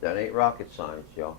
That ain't rocket science, y'all.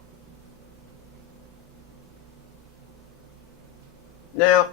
Now,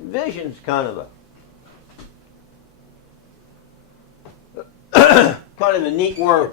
vision's kind of a neat word.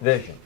Vision.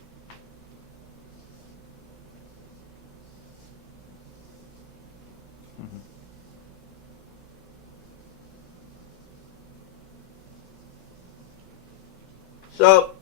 So,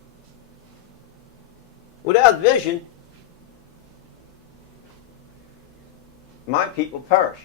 without vision, my people perish.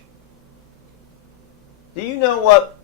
Do you know what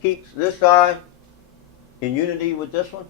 keeps this eye in unity with this one?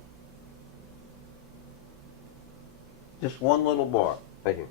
Just one little bar right here.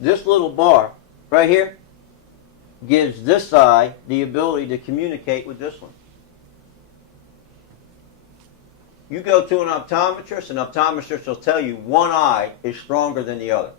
This little bar right here gives this eye the ability to communicate with this one. You go to an optometrist will tell you one eye is stronger than the other.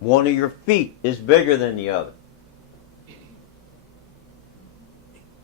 One of your feet is bigger than the other.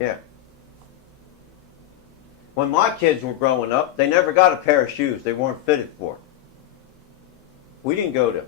Yeah. When my kids were growing up, they never got a pair of shoes they weren't fitted for. We didn't go to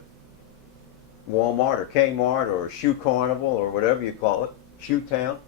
Walmart or Kmart or Shoe Carnival or whatever you call it, Shoe Town.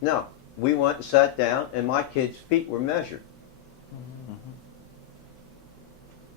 No, we went and sat down and my kids' feet were measured.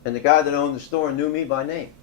And the guy that owned the store knew me by name.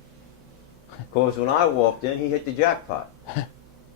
Because when I walked in, he hit the jackpot.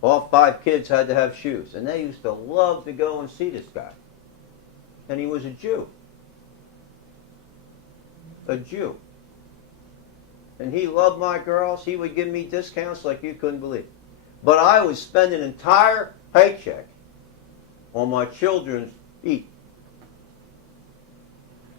All 5 kids had to have shoes. And they used to love to go and see this guy. And he was a Jew. A Jew. And he loved my girls. He would give me discounts like you couldn't believe. But I would spend an entire paycheck on my children's feet.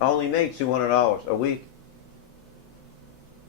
I only made $200 a week.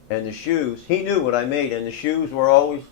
And the shoes, he knew what I made, and the shoes were always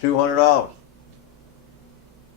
$200.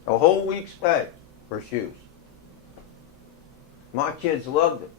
A whole week's pay for shoes. My kids loved it.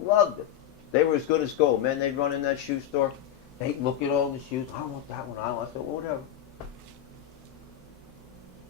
Loved it. They were as good as gold. Man, they'd run in that shoe store. They'd look at all the shoes. I want that one. I said, well, whatever.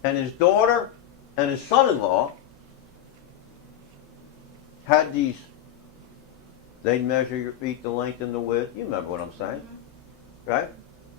And his daughter and his son-in-law had these. They'd measure your feet, the length and the width. You remember what I'm saying. Right?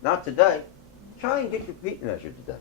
Not today. Try and get your feet measured today.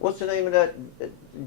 What's the name of that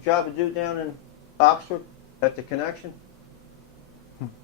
job to do down in Oxford at the Connection?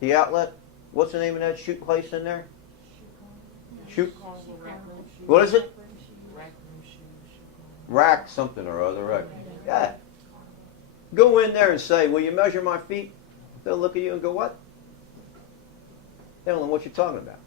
The outlet? What's the name of that shoot place in there? Shoot. What is it? Rack something or other. Right. Yeah. Go in there and say, will you measure my feet? They'll look at you and go, what? They don't know what you're talking about.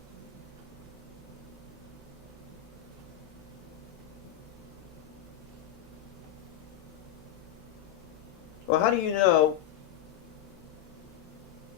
Well, how do you know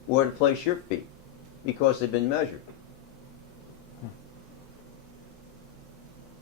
where to place your feet? Because they've been measured.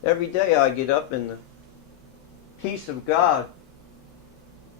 Every day I get up in the peace of God,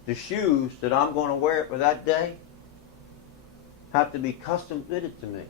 the shoes that I'm going to wear for that day have to be custom fitted to me.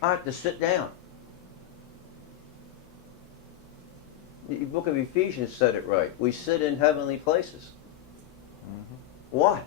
I have to sit down. The book of Ephesians said it right. We sit in heavenly places. Mm-hmm. Why?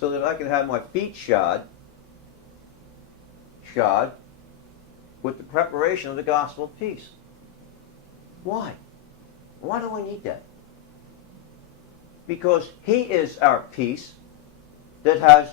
So that I can have my feet shod with the preparation of the gospel of peace. Why? Why do I need that? Because He is our peace that has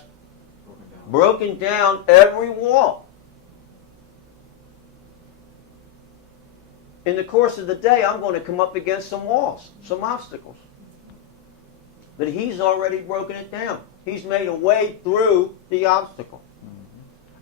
broken down every wall. In the course of the day, I'm going to come up against some walls, some obstacles. But He's already broken it down. He's made a way through the obstacle.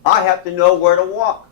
I have to know where to walk.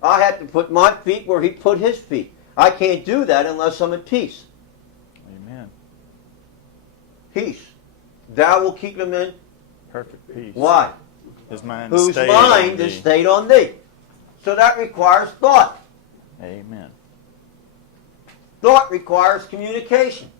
I have to put my feet where He put His feet. I can't do that unless I'm at peace. Amen. Peace. Thou will keep him in perfect peace. Why? His mind whose stayed mind on is thee. stayed on thee. So that requires thought. Amen. Thought requires communication.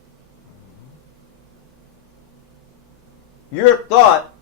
Your thought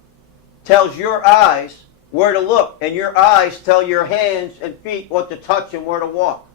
tells your eyes where to look, and your eyes tell your hands and feet what to touch and where to walk.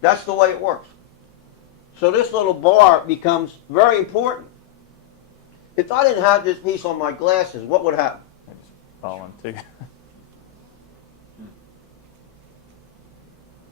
That's the way it works. So this little bar becomes very important. If I didn't have this piece on my glasses, what would happen? It's falling too.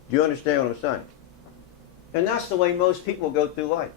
Do you understand what I'm saying? And that's the way most people go through life,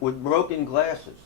with broken glasses.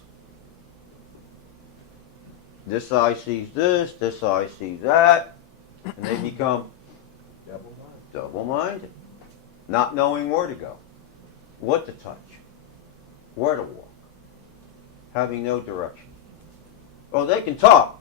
This eye sees this eye sees that, and they become double-minded, not knowing where to go, what to touch, where to walk, having no direction. Well, they can talk,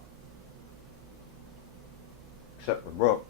except for Brooke,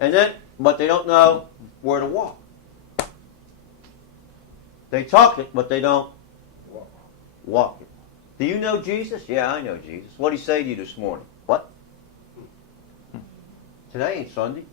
but they don't know where to walk. They talk it, but they don't walk it. Do you know Jesus? Yeah, I know Jesus. What did he say to you this morning? What? Today ain't Sunday.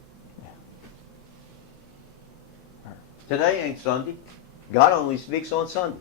Today ain't Sunday. God only speaks on Sunday.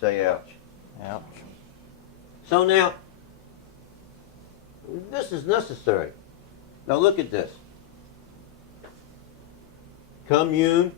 Say ouch. Ouch. So now, this is necessary. Now look at this. Communion.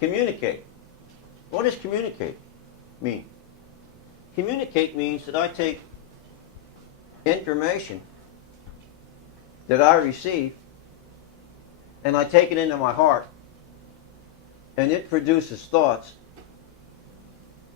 Communicate. What does communicate mean? Communicate means that I take information that I receive and I take it into my heart, and it produces thoughts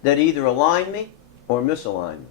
that either align me or misalign me.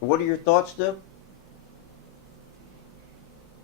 What do your thoughts do?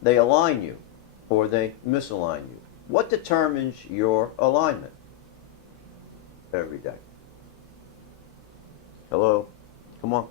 They align you or they misalign you. What determines your alignment every day? Hello? Come on.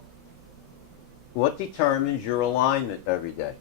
What determines your alignment every day?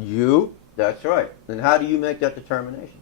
You? That's right. Then how do you make that determination?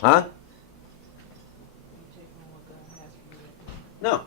Huh? No.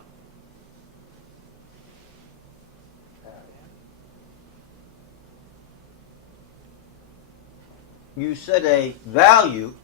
You set a value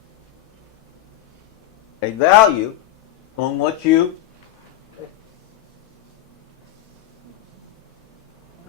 on what you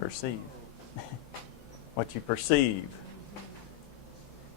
Perceive. What you perceive.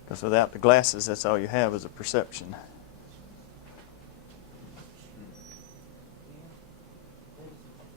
Because without the glasses, that's all you have is a perception.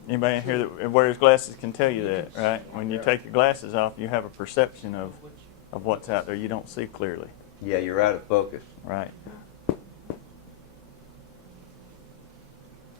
Anybody in here that wears glasses can tell you that, right? When you take your glasses off, you have a perception of what's out there. You don't see clearly. Yeah, you're out of focus. Right.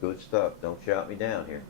Good stuff. Don't shout me down here.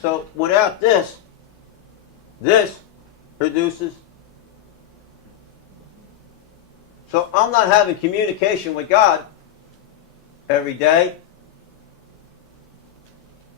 So without this produces. So I'm not having communication with God every day.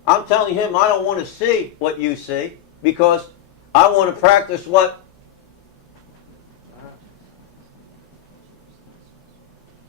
I'm telling him I don't want to see what you see because I want to practice what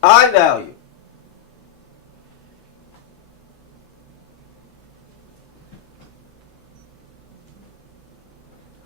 I value.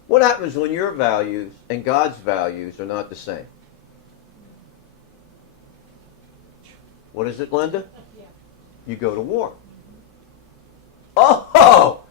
What happens when your values and God's values are not the same? What is it, Linda? Yeah. You go to war. Oh!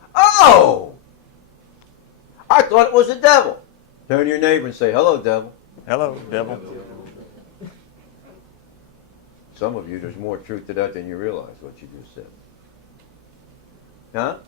I thought it was the devil. Turn to your neighbor and say, hello, devil. Hello, devil. Some of you, there's more truth to that than you realize, what you just said. Huh?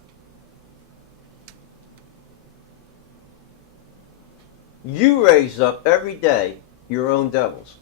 You raise up every day your own devils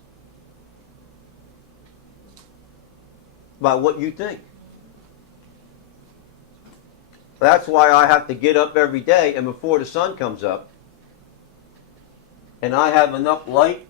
by what you think. That's why I have to get up every day, and before the sun comes up, and I have enough light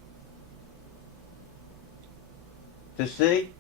to see,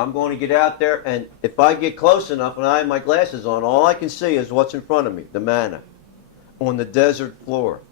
I'm going to get out there, and if I get close enough and I have my glasses on, all I can see is what's in front of me, the manna, on the desert floor.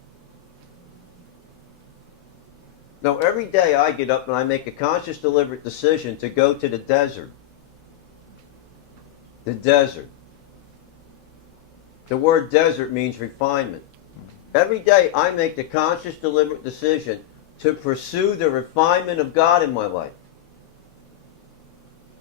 Now, every day I get up and I make a conscious, deliberate decision to go to the desert. The desert. The word desert means refinement. Every day I make the conscious, deliberate decision to pursue the refinement of God in my life.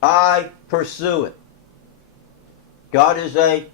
I pursue it. God is a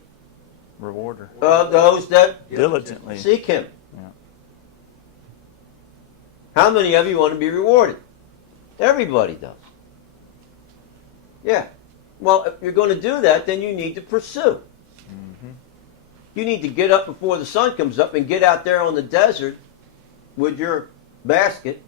Rewarder. of those that Diligently. seek Him. Yeah. How many of you want to be rewarded? Everybody does. Yeah. Well, if you're going to do that, then you need to pursue. You need to get up before the sun comes up and get out there on the desert with your basket,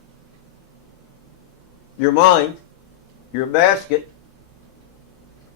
your mind, your basket.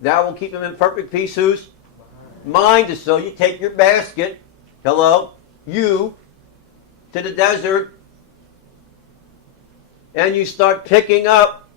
Thou will keep him in perfect peace whose mind is so. You take your basket, hello, you, to the desert, and you start picking up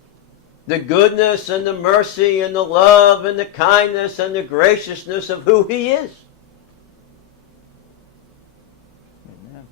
the goodness and the mercy and the love and the kindness and the graciousness of who He is. Amen.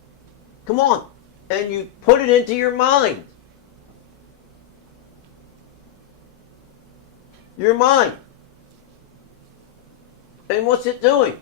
Come on. And you put it into your mind. Your mind. And what's it doing?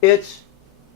It's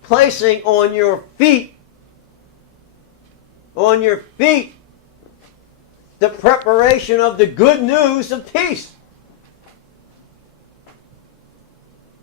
placing on your feet, the preparation of the good news of peace.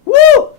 Woo!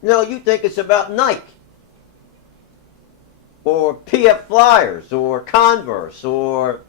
No, you think it's about Nike or PF Flyers or Converse or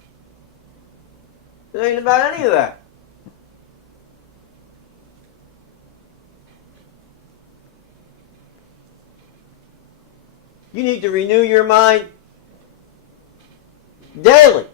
it ain't about any of that. You need to renew your mind daily.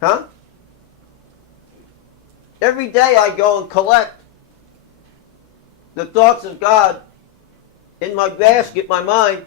Huh? Every day I go and collect the thoughts of God in my basket, my mind,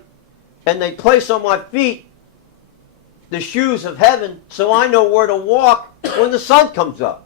and they place on my feet the shoes of heaven so I know where to walk when the sun comes up.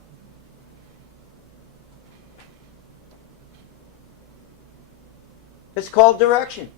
It's called direction.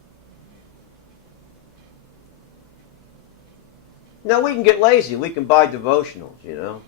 Now we can get lazy. We can buy devotionals, you know.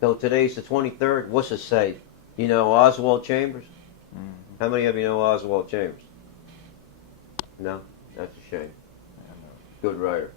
So today's the 23rd. What's it say? You know Oswald Chambers? Mm-hmm. How many of you know Oswald Chambers? No? That's a shame. Good writer.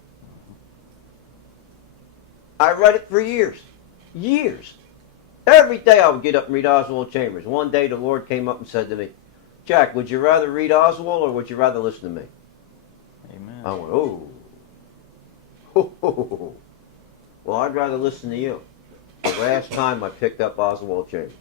I read it for years. Years. Every day I would get up and read Oswald Chambers. One day the Lord came up and said to me, Jack, would you rather read Oswald or would you rather listen to me? Amen. I went, oh. Ho, ho, ho, ho. Well, I'd rather listen to you. The last time I picked up Oswald Chambers.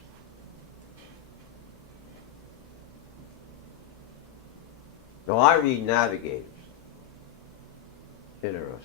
Now I read Navigators. Interesting.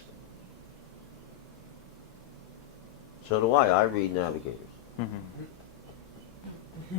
So do I. I read Navigators. Mm-hmm.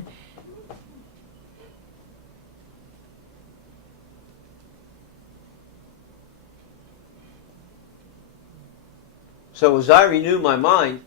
So as I renew my mind,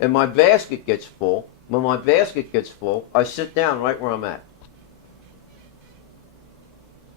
and my basket gets full, when my basket gets full, I sit down right where I'm at.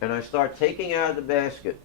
And I start taking out of the basket.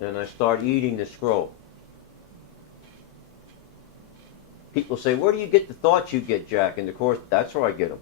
And I start eating the scroll. People say, where do you get the thoughts you get, Jack? And of course, that's where I get them.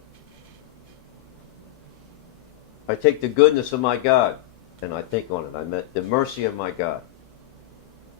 I take the goodness of my God, and I think on it. I met the mercy of my God.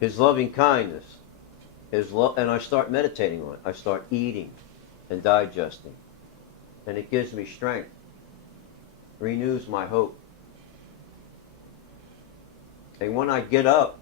His loving kindness. And I start meditating on it. I start eating and digesting. And it gives me strength. Renews my hope. And when I get up,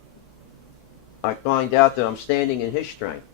I find out that I'm standing in His strength,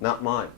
not mine.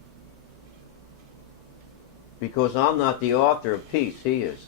Because I'm not the author of peace, He is.